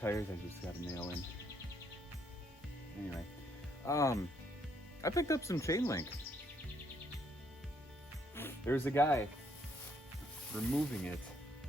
tires I just got to nail in. Anyway, I picked up some chain link. There's a guy removing it.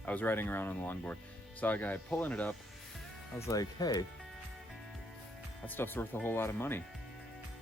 I was riding around on the longboard, saw a guy pulling it up. I was like, hey, that stuff's worth a whole lot of money.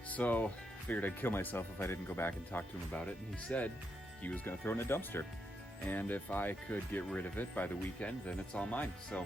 So I figured I'd kill myself if I didn't go back and talk to him about it. And he said he was gonna throw it in a dumpster. And if I could get rid of it by the weekend, then it's all mine. So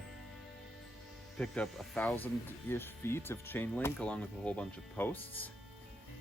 picked up 1,000-ish feet of chain link along with a whole bunch of posts.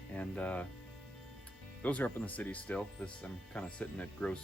And those are up in the city still. I'm kind of sitting at gross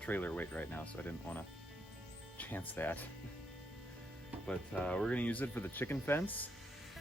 trailer weight right now, so I didn't want to chance that. But we're gonna use it for the chicken fence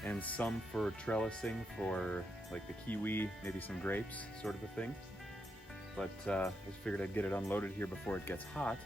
and some for trellising for like the kiwi, maybe some grapes, sort of a thing. But I just figured I'd get it unloaded here before it gets hot.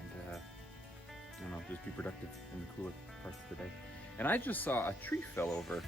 And I don't know, just be productive in the cooler parts of the day. And I just saw a tree fell over.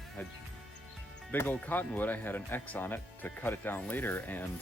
Big old cottonwood, I had an X on it to cut it down later, and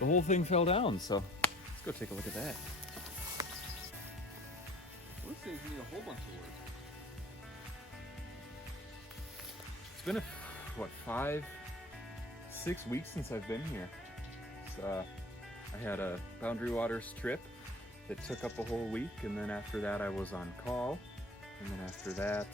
the whole thing fell down. So let's go take a look at that. This saves me a whole bunch of work. It's been what, 5-6 weeks since I've been here. I had a Boundary Waters trip that took up a whole week, and then after that I was on call, and then after that,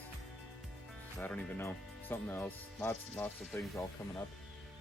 I don't even know, something else. Lots of things all coming up,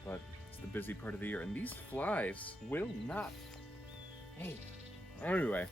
but it's the busy part of the year, and these flies will not. Hey. Anyway,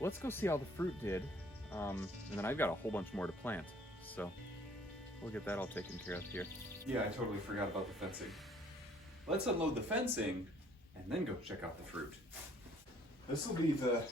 let's go see how the fruit did, and then I've got a whole bunch more to plant, so we'll get that all taken care of here. Yeah, I totally forgot about the fencing. Let's unload the fencing and then go check out the fruit. This will be the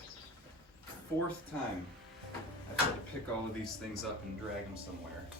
4th time I've had to pick all of these things up and drag them somewhere.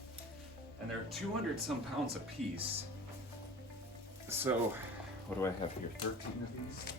And they're 200 some pounds a piece. So, what do I have here? 13 of these?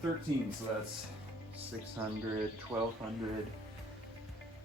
13, so that's 600, 1,200,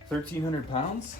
1,300 pounds?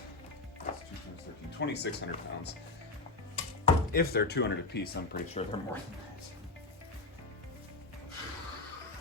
That's 2 times 13, 2,600 pounds. If they're 200 a piece, I'm pretty sure they're more than that.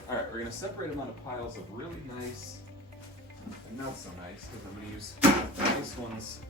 All right, we're gonna separate them into piles of really nice and not so nice, because I'm gonna use the nice ones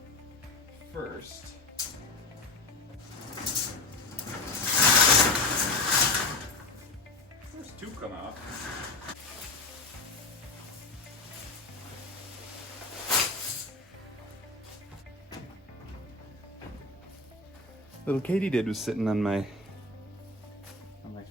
first. First 2 come out. Little katydid was sitting on my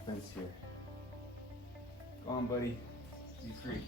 fence here. Go on, buddy. Be free.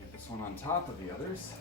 Get this one on top of the others.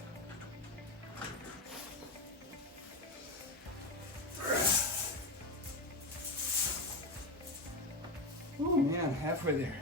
Oh man, halfway there.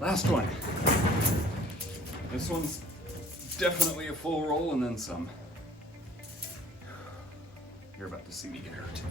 Last one. This one's definitely a full roll and then some. You're about to see me get hurt.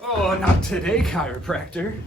Oh, not today, chiropractor.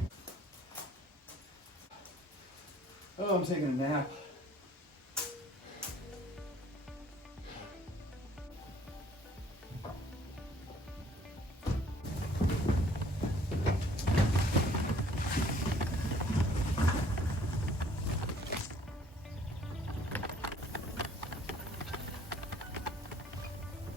Oh, I'm taking a nap.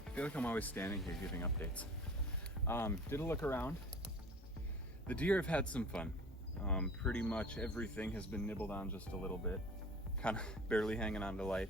I feel like I'm always standing here giving updates. Did a look around. The deer have had some fun. Pretty much everything has been nibbled on just a little bit, kind of barely hanging on to life.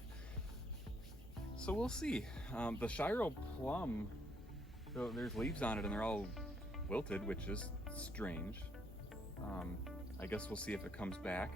So we'll see. The Shiro plum, there's leaves on it and they're all wilted, which is strange. I guess we'll see if it comes back.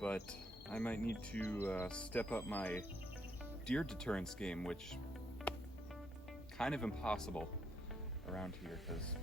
But I might need to step up my deer deterrence game, which kind of impossible around here because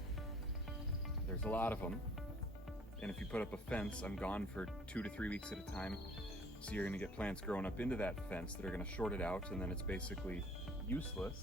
there's a lot of them. And if you put up a fence, I'm gone for 2 to 3 weeks at a time. So you're gonna get plants growing up into that fence that are gonna short it out, and then it's basically useless.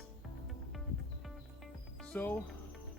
So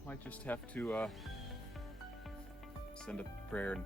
might just have to send a prayer and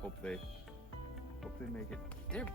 hope they make it. Their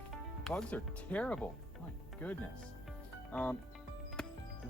bugs are terrible. My goodness.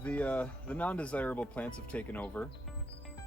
The non-desirable plants have taken over.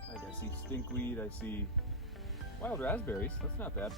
Like I see stinkweed, I see wild raspberries. That's not bad.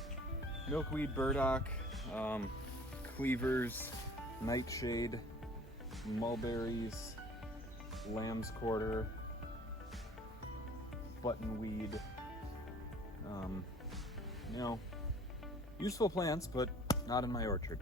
Milkweed, burdock, cleavers, nightshade, mulberries, lamb's quarter, buttonweed. You know, useful plants, but not in my orchard.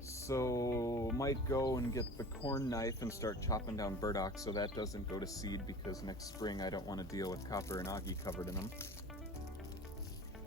So might go and get the corn knife and start chopping down burdock so that doesn't go to seed, because next spring I don't want to deal with copper and oggy covered in them.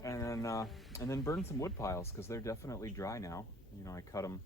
And then burn some wood piles, because they're definitely dry now. You know, I cut them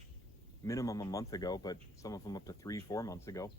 minimum a month ago, but some of them up to 3-4 months ago.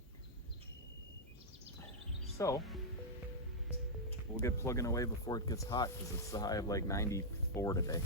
So we'll get plugging away before it gets hot, because it's the high of like 94 today.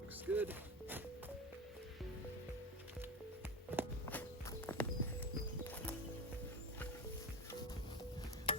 Looks good.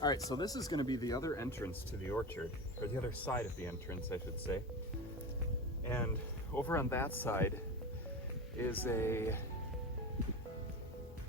All right, so this is going to be the other entrance to the orchard, or the other side of the entrance, I should say. And over on that side is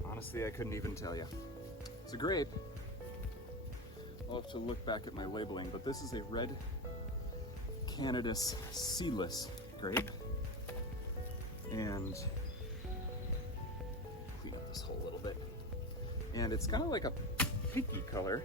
honestly, I couldn't even tell you. It's a grape. I'll have to look back at my labeling, but this is a red Canada's seedless grape. And clean up this hole a little bit. And it's kind of like a pinky color.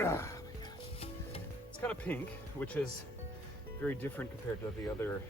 Oh my gosh. It's kind of pink, which is very different compared to the other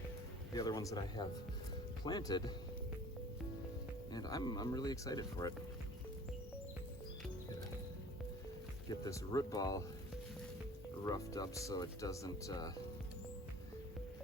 ones that I have planted, and I'm really excited for it. Get this root ball roughed up so it doesn't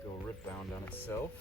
go root bound on itself.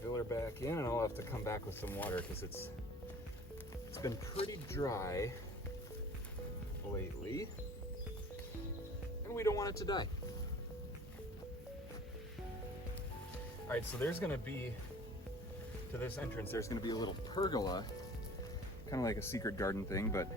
Fill her back in, and I'll have to come back with some water because it's been pretty dry lately, and we don't want it to die. All right, so there's gonna be, to this entrance, there's gonna be a little pergola, kind of like a secret garden thing, but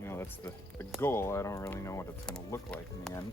you know, that's the goal. I don't really know what it's gonna look like in the end.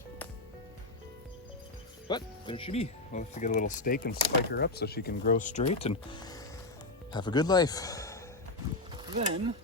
But there she be. We'll have to get a little stake and spike her up so she can grow straight and have a good life. Then,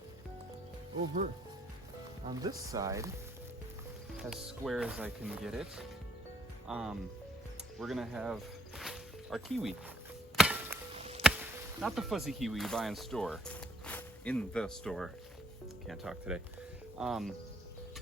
over on this side, as square as I can get it, we're gonna have our kiwi. Not the fuzzy kiwi you buy in the store. Can't talk today.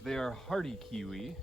They are hardy kiwi,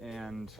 and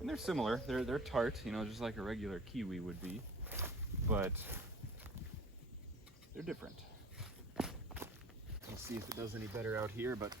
they're similar. They're tart, you know, just like a regular kiwi would be, but they're different. We'll see if it does any better out here, but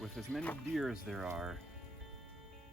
with as many deer as there are,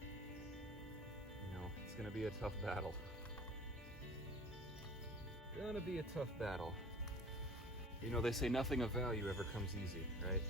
you know, it's gonna be a tough battle. Gonna be a tough battle. You know, they say nothing of value ever comes easy, right?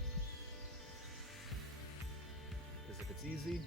Because if it's easy,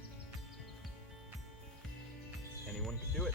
anyone can do it.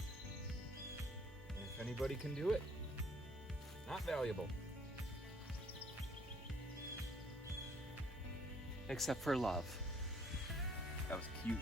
And if anybody can do it, not valuable. Except for love. That was cute.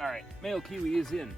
All right, male kiwi is in.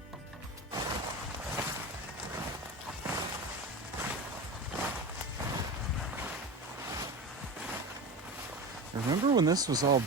Remember when this was all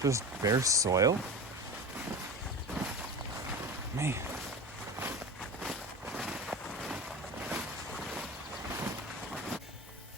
just bare soil? Man.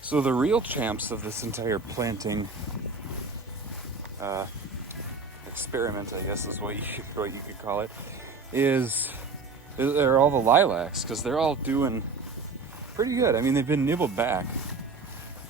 So the real champs of this entire planting, if experiment, I guess is what you could call it, are all the lilacs, because they're all doing pretty good. I mean, they've been nibbled back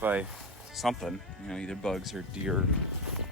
by something, you know, either bugs or deer,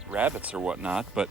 rabbits or whatnot, but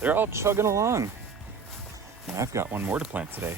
they're all chugging along. And I've got one more to plant today.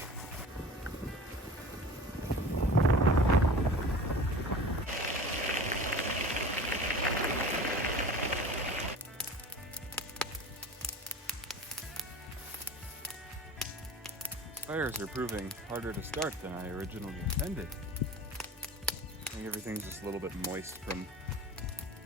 Fires are proving harder to start than I originally intended. I think everything's just a little bit moist from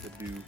the dew.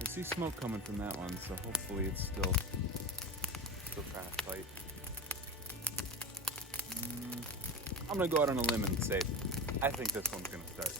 I see smoke coming from that one, so hopefully it's still trying to fight. I'm gonna go out on a limb and say I think this one's gonna start.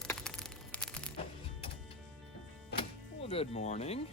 Well, good morning.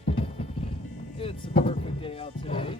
It's a perfect day out today.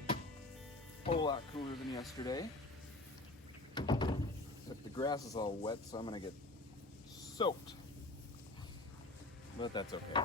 A whole lot cooler than yesterday. Except the grass is all wet, so I'm gonna get soaked. But that's okay.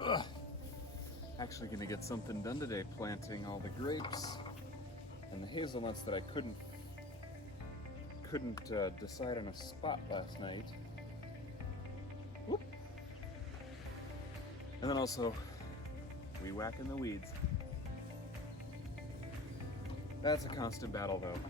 Ugh. Actually gonna get something done today, planting all the grapes and the hazelnuts that I couldn't decide on a spot last night. Whoop. And then also we whacking the weeds. That's a constant battle though.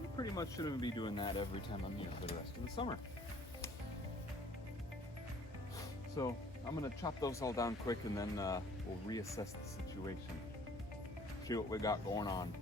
We pretty much shouldn't be doing that every time I'm here for the rest of the summer. So I'm gonna chop those all down quick and then we'll reassess the situation. See what we got going on.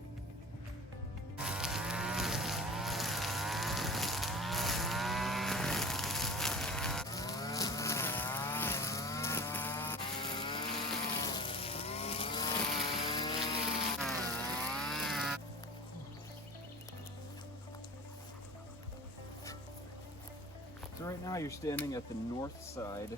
So right now you're standing at the north side,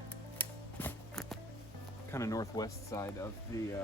kind of northwest side of the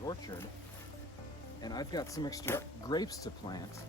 orchard, and I've got some extra grapes to plant.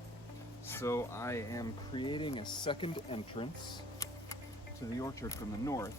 So I am creating a second entrance to the orchard from the north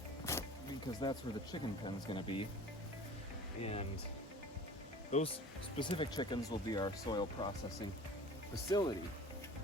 because that's where the chicken pen is going to be, and those specific chickens will be our soil processing facility.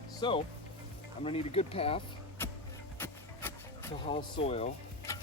So I'm going to need a good path to haul soil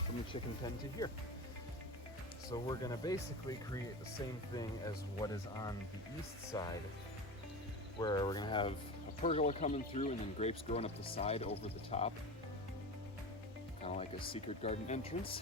from the chicken pen to here. So we're gonna basically create the same thing as what is on the east side, where we're gonna have a pergola coming through and then grapes growing up the side over the top, kind of like a secret garden entrance.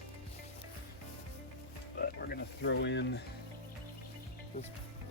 But we're gonna throw in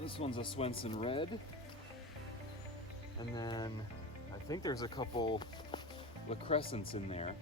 this one's a Swenson red, and then I think there's a couple lacrescents in there.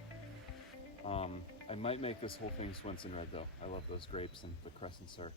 I might make this whole thing Swenson red though. I love those grapes, and the crescents are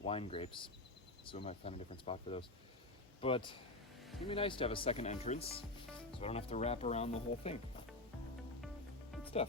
wine grapes, so I might find a different spot for those. But it's gonna be nice to have a second entrance, so I don't have to wrap around the whole thing. Good stuff.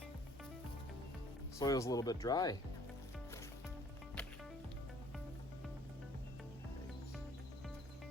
Soil's a little bit dry.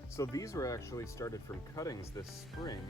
So these were actually started from cuttings this spring.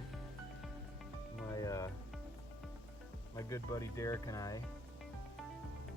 My good buddy Derek and I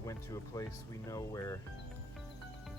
went to a place we know where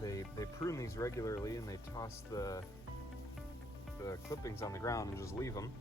they prune these regularly, and they toss the clippings on the ground and just leave them.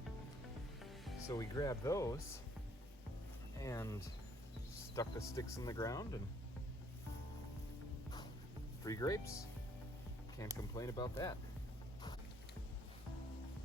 So we grabbed those and stuck the sticks in the ground, and 3 grapes. Can't complain about that.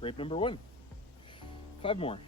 Grape number 1. 5 more.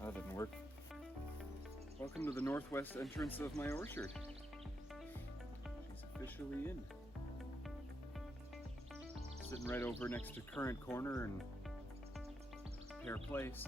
That didn't work. Welcome to the northwest entrance of my orchard. She's officially in. Sitting right over next to Current Corner and Pear Place.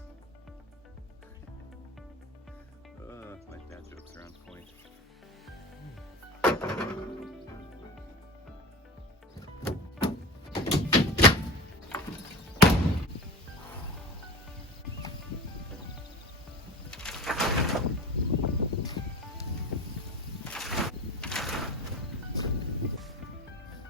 My dad jokes are on point.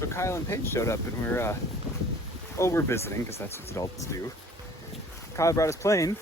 So Kyle and Paige showed up and we're visiting because that's what adults do. Kyle brought his plane.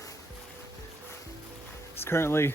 It's currently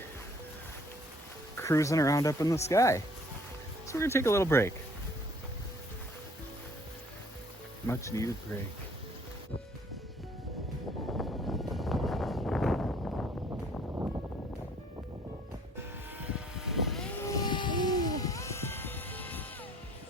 cruising around up in the sky. So we're gonna take a little break. Much needed break.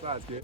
That's good.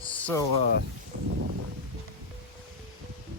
So,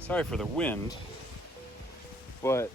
sorry for the wind, but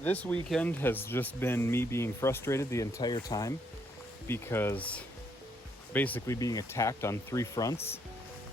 this weekend has just been me being frustrated the entire time because basically being attacked on 3 fronts.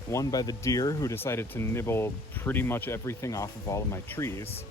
One by the deer who decided to nibble pretty much everything off of all of my trees.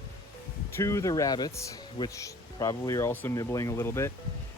2, the rabbits, which probably are also nibbling a little bit.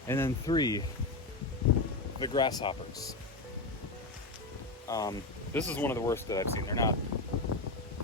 And then 3, the grasshoppers. This is one of the worst that I've seen. They're not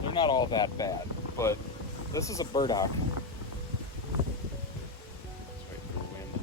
all that bad, but this is a burdock. Let's wait for the wind.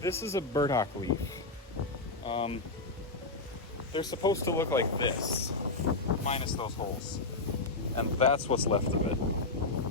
This is a burdock leaf. They're supposed to look like this, minus those holes. And that's what's left of it.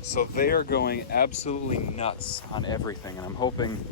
So they are going absolutely nuts on everything, and I'm hoping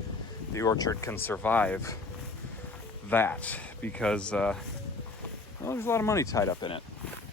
the orchard can survive that because well, there's a lot of money tied up in it.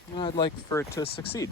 And I'd like for it to succeed.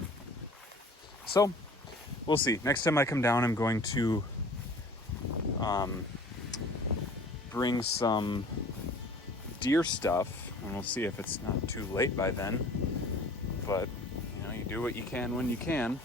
So we'll see. Next time I come down, I'm going to bring some deer stuff, and we'll see if it's not too late by then. But you know, you do what you can when you can.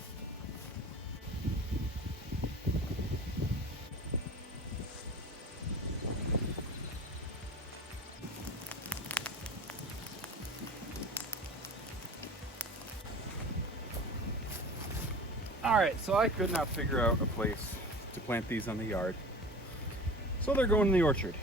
All right, so I could not figure out a place to plant these on the yard. So they're going in the orchard.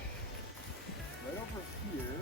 Right over here.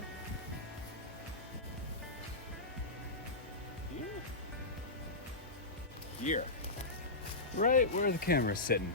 Here. Right where the camera's sitting.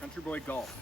Country Boy Golf.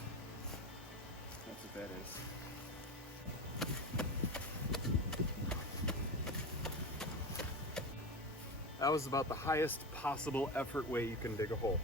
That's what that is. That was about the highest possible effort way you can dig a hole.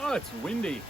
Oh, it's windy.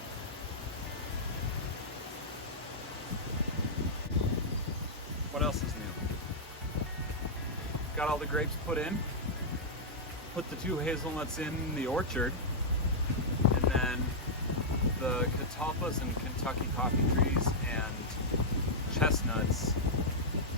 What else is new? Got all the grapes put in. Put the 2 hazelnuts in the orchard. And then the catalpas and Kentucky coffee trees and chestnuts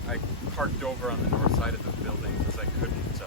I parked over on the north side of the building because I couldn't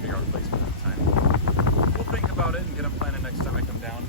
figure out a place for them at the time. We'll think about it and get them planted next time I come down.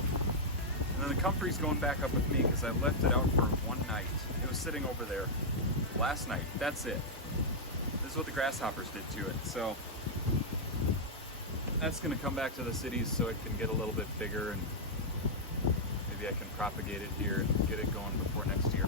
And then the comfrey's going back up with me because I left it out for one night. It was sitting over there last night. That's it. This is what the grasshoppers did to it. So that's going to come back to the cities so it can get a little bit bigger, and maybe I can propagate it here and get it going before next year.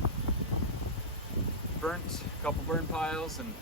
Burnt a couple burn piles and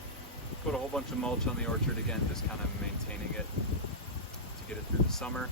put a whole bunch of mulch on the orchard again, just kind of maintaining it to get it through the summer.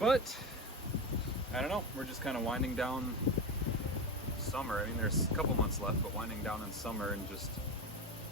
But I don't know, we're just kind of winding down summer. I mean, there's a couple months left, but winding down in summer and just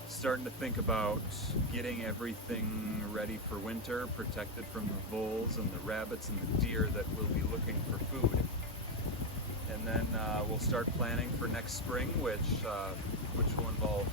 starting to think about getting everything ready for winter, protected from the voles and the rabbits and the deer that will be looking for food. And then we'll start planning for next spring, which will involve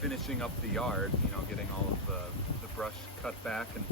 finishing up the yard, you know, getting all of the brush cut back. And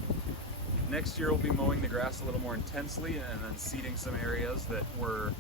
next year we'll be mowing the grass a little more intensely and then seeding some areas that were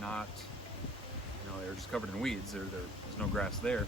not, you know, they're just covered in weeds. There's no grass there.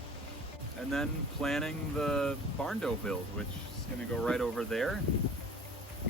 and then planning the barn dough build, which is going to go right over there,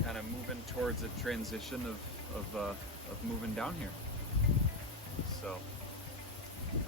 kind of moving towards a transition of moving down here. So,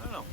I don't know.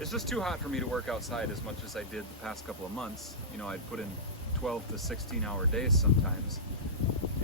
It's just too hot for me to work outside as much as I did the past couple of months. You know, I'd put in 12 to 16-hour days sometimes.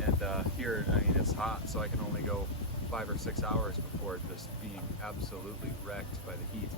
And here, I mean, it's hot, so I can only go 5 or 6 hours before just being absolutely wrecked by the heat.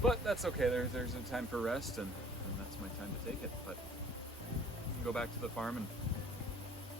But that's okay. There's a time for rest, and that's my time to take it. But I can go back to the farm and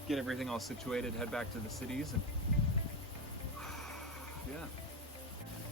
get everything all situated, head back to the cities, and yeah.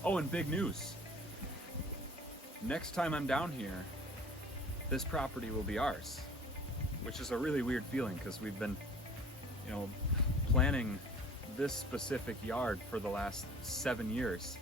Oh, and big news. Next time I'm down here, this property will be ours, which is a really weird feeling because we've been, you know, planning this specific yard for the last 7 years,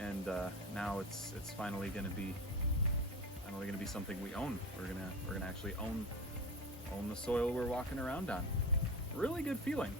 and now it's finally going to be something we own. We're gonna actually own the soil we're walking around on. Really good feeling.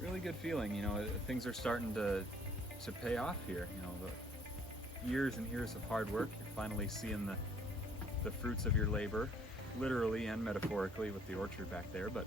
Really good feeling. You know, things are starting to pay off here. You know, the years and years of hard work, you're finally seeing the fruits of your labor, literally and metaphorically with the orchard back there. But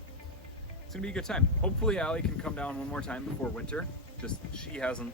it's gonna be a good time. Hopefully Allie can come down one more time before winter. Just, she hasn't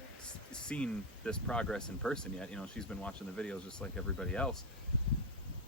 seen this progress in person yet. You know, she's been watching the videos just like everybody else.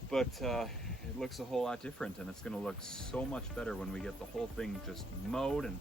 But it looks a whole lot different, and it's gonna look so much better when we get the whole thing just mowed and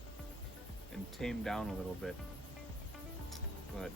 tamed down a little bit. But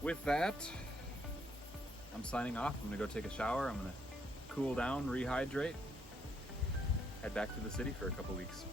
with that, I'm signing off. I'm gonna go take a shower. I'm gonna cool down, rehydrate, head back to the city for a couple weeks.